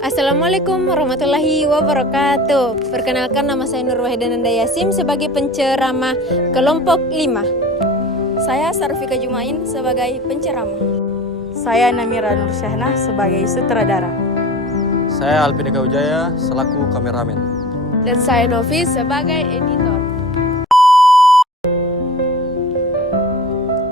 Assalamualaikum warahmatullahi wabarakatuh. Perkenalkan, nama saya Nur Wahida Nanda Yasim sebagai penceramah kelompok 5. Saya Sarfika Jumain sebagai penceramah. Saya Namira Nur Syahna sebagai sutradara. Saya Alvin Eka Wijaya selaku kameramen. Dan saya Novi sebagai editor.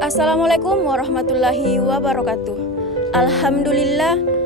Assalamualaikum warahmatullahi wabarakatuh.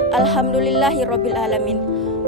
Alhamdulillahirabbil alamin.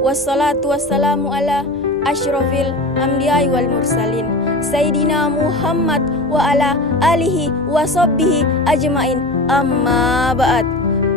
Wassalatu wassalamu ala asyrafil anbiya'i wal mursalin. Sayyidina Muhammad wa ala alihi wa sahbihi ajmain. Amma ba'd.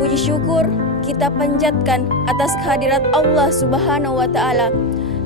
Puji syukur kita panjatkan atas kehadirat Allah Subhanahu wa taala.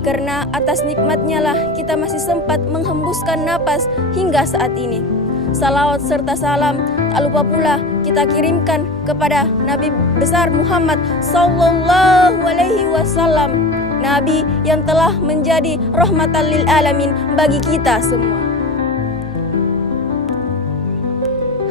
Karena atas nikmatnya lah kita masih sempat menghembuskan napas hingga saat ini. Salawat serta salam tak lupa pula kita kirimkan kepada Nabi besar Muhammad sallallahu alaihi wasallam, Nabi yang telah menjadi rahmatan lil alamin bagi kita semua.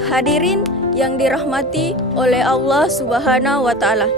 Hadirin yang dirahmati oleh Allah Subhanahu wa taala.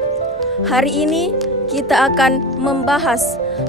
Hari ini kita akan membahas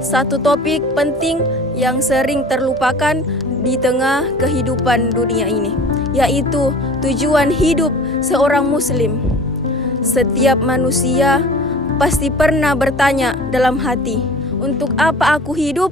satu topik penting yang sering terlupakan di tengah kehidupan dunia ini, yaitu tujuan hidup seorang muslim. Setiap manusia pasti pernah bertanya dalam hati, untuk apa aku hidup?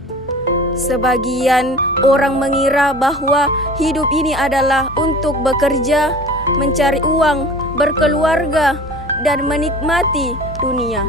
Sebagian orang mengira bahwa hidup ini adalah untuk bekerja, mencari uang, berkeluarga, dan menikmati dunia.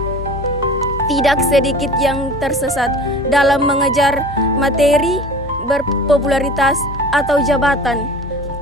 Tidak sedikit yang tersesat dalam mengejar materi, berpopularitas, atau jabatan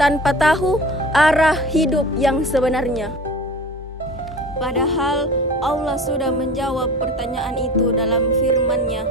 tanpa tahu arah hidup yang sebenarnya. Padahal Allah sudah menjawab pertanyaan itu dalam firman-Nya.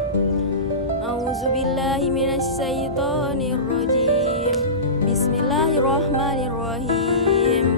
A'udzubillahi minasyaitonirrajim. Bismillahirrahmanirrahim.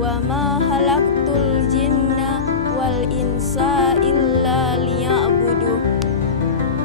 Wa ma khalaqtul jinna wal insa illa liya'budu.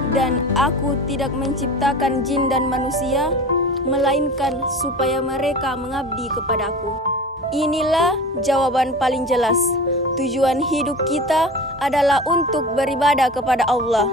Dan aku tidak menciptakan jin dan manusia melainkan supaya mereka mengabdi kepadaku. Inilah jawaban paling jelas. Tujuan hidup kita adalah untuk beribadah kepada Allah.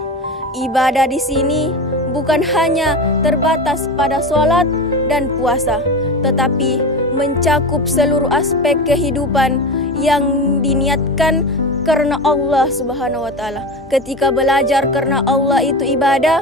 Ibadah di sini bukan hanya terbatas pada sholat dan puasa, tetapi mencakup seluruh aspek kehidupan yang diniatkan karena Allah Subhanahu wa taala. Ketika belajar karena Allah itu ibadah.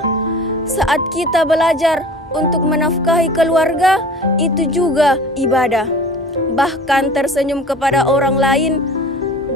Saat kita belajar untuk menafkahi keluarga, itu juga ibadah. Bahkan tersenyum kepada orang lain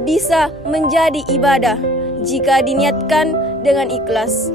bisa menjadi ibadah jika diniatkan dengan ikhlas.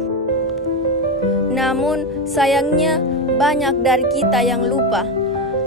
Namun sayangnya banyak dari kita yang lupa.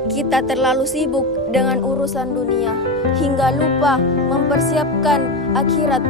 Kita terlalu sibuk dengan urusan dunia hingga lupa mempersiapkan akhirat.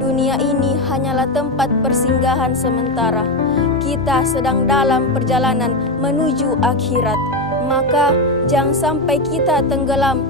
Dunia ini hanyalah tempat persinggahan sementara. Kita sedang dalam perjalanan menuju akhirat. Maka jangan sampai kita tenggelam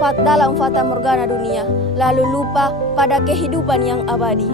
dalam fata morgana dunia, lalu lupa pada kehidupan yang abadi.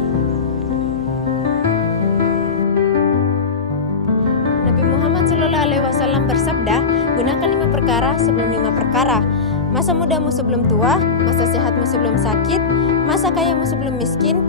Nabi Muhammad SAW bersabda, gunakan 5 perkara sebelum 5 perkara. Masa mudamu sebelum tua, masa sehatmu sebelum sakit, masa kayamu sebelum miskin,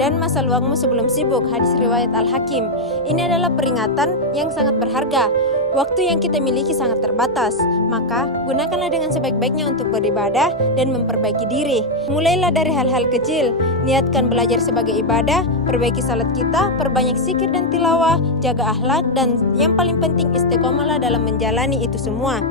dan masa luangmu sebelum sibuk. Hadis riwayat Al-Hakim. Ini adalah peringatan yang sangat berharga. Waktu yang kita miliki sangat terbatas, maka gunakanlah dengan sebaik-baiknya untuk beribadah dan memperbaiki diri. Mulailah dari hal-hal kecil. Niatkan belajar sebagai ibadah, perbaiki salat kita, perbanyak zikir dan tilawah, jaga akhlak, dan yang paling penting istiqomahlah dalam menjalani itu semua.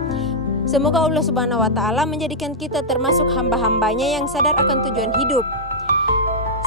Semoga Allah Subhanahu wa taala menjadikan kita termasuk hamba-hambanya yang sadar akan tujuan hidup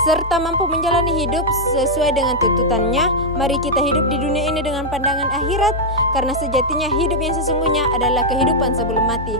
serta mampu menjalani hidup sesuai dengan tuntutannya. Mari kita hidup di dunia ini dengan pandangan akhirat, karena sejatinya hidup yang sesungguhnya adalah kehidupan sebelum mati.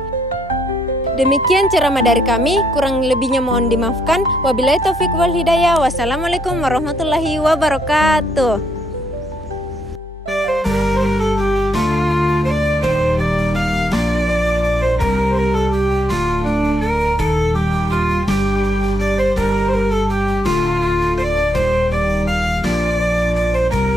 Demikian ceramah dari kami, kurang lebihnya mohon dimaafkan. Wabillahi taufik wal hidayah. Wassalamualaikum warahmatullahi wabarakatuh.